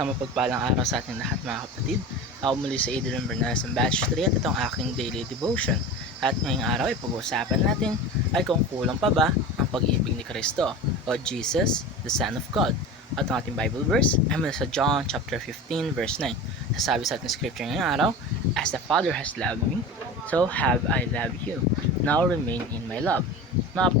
Isang mapagpalang araw sa ating lahat mga kapatid. Ako muli si Adrian Bernales ng Batch 3 at itong aking daily devotion. At ngayong araw ay pag-uusapan natin ay kung kulang pa ba ang pag-ibig ni Kristo o Jesus, the Son of God. At ang ating Bible verse ay mula sa John chapter 15 verse 9. Sasabi sa ating scripture ngayong araw, "As the Father has loved me, so have I loved you. Now remain in my love." Mga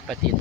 kapatid,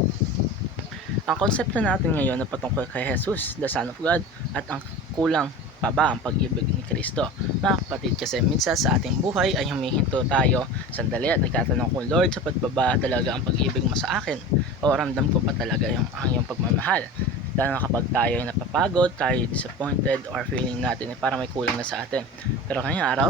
ang konsepto natin ngayon na patungkol kay Jesus, the Son of God, at ang kulang pa ba ang pag-ibig ni Kristo. Mga kapatid, kasi minsan sa ating buhay ay humihinto tayo sandali at nagtatanong kung, Lord, sapat pa ba talaga ang pag-ibig mo sa akin? O ramdam ko pa talaga ang iyong pagmamahal? Lalo na kapag tayo ay napapagod, tayo ay disappointed, or feeling natin ay parang may kulang na sa atin. Pero ngayong araw,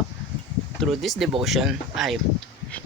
through this devotion ay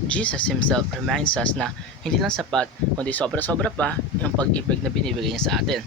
Jesus himself reminds us na hindi lang sapat, kundi sobra-sobra pa yung pag-ibig na binibigay niya sa atin.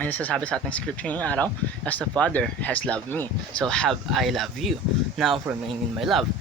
Ay nasasabi sa ating scripture ngayong araw, "As the Father has loved me, so have I loved you. Now remain in my love."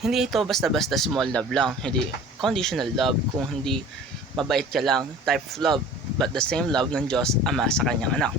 Hindi ito basta-basta small love lang, hindi conditional love, kung hindi mabait ka lang type of love, but the same love ng Diyos Ama sa kanyang anak.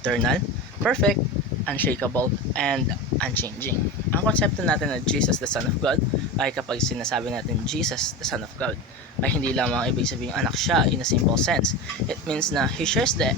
Eternal, perfect, unshakable, and unchanging. Ang konsepto natin na Jesus the Son of God ay kapag sinasabi natin Jesus the Son of God ay hindi lamang ibig sabihin anak siya in a simple sense. It means na He shares the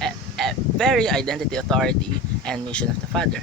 very identity, authority, and mission of the Father.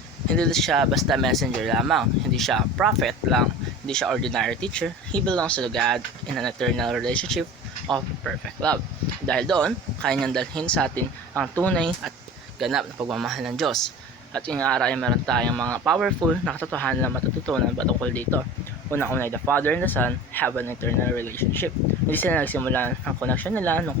Hindi siya basta messenger lamang, hindi siya prophet lang, hindi siya ordinary teacher. He belongs to God in an eternal relationship of perfect love. Dahil doon, kaya niyang dalhin sa atin ang tunay at ganap na pagmamahal ng Diyos. At yung araw ay meron tayong mga powerful na katotohanan na matututunan patungkol dito. Unang-una, the Father and the Son have an eternal relationship. Hindi sila nagsimula ang connection nila nung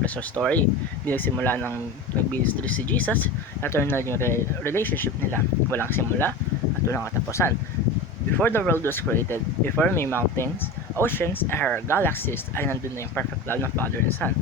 Christmas story. Hindi nagsimula ng nag-ministry si Jesus. Eternal yung relationship nila. Walang simula at walang katapusan. Before the world was created, before may mountains, oceans, and galaxies, ay nandun na yung perfect love ng Father and Son.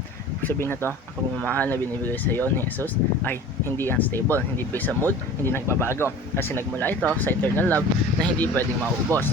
Sabihin na to, ang pagmamahal na binibigay sa iyo ni Jesus ay hindi unstable, hindi based sa mood, hindi nagbabago. Kasi nagmula ito sa eternal love na hindi pwedeng mauubos.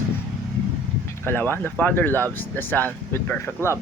Kalawa, the Father loves the Son with perfect love.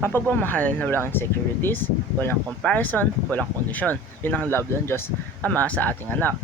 Ang pagmamahal na walang insecurities, walang comparison, walang kondisyon. Yun ang love ng Diyos Ama sa ating anak.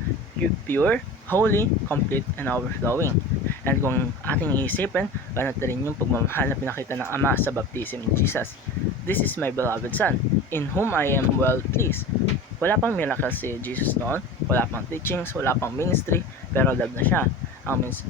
Pure, holy, complete, and overflowing. And kung ating iisipin, ganun rin yung pagmamahal na pinakita ng Ama sa baptism ni Jesus. "This is my beloved Son, in whom I am well pleased." Wala pang miracle si Jesus noon, wala pang teachings, wala pang ministry, pero love na siya.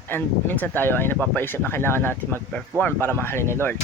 And minsan tayo ay napapaisip na kailangan natin mag-perform para mahalin ni Lord.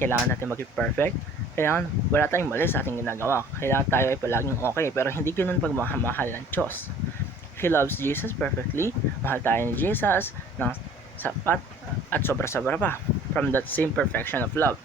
Kailangan natin maging perfect. Kailangan wala tayong mali sa ating ginagawa. Kailangan tayo ay palaging okay, pero hindi ganoon pagmamahal ng Diyos. He loves Jesus perfectly. Mahal tayo ni Jesus ng sapat at sobra-sobra pa, from that same perfection of love.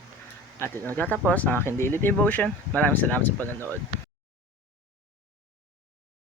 At ito nagtatapos ang aking daily devotion. Maraming salamat sa panonood.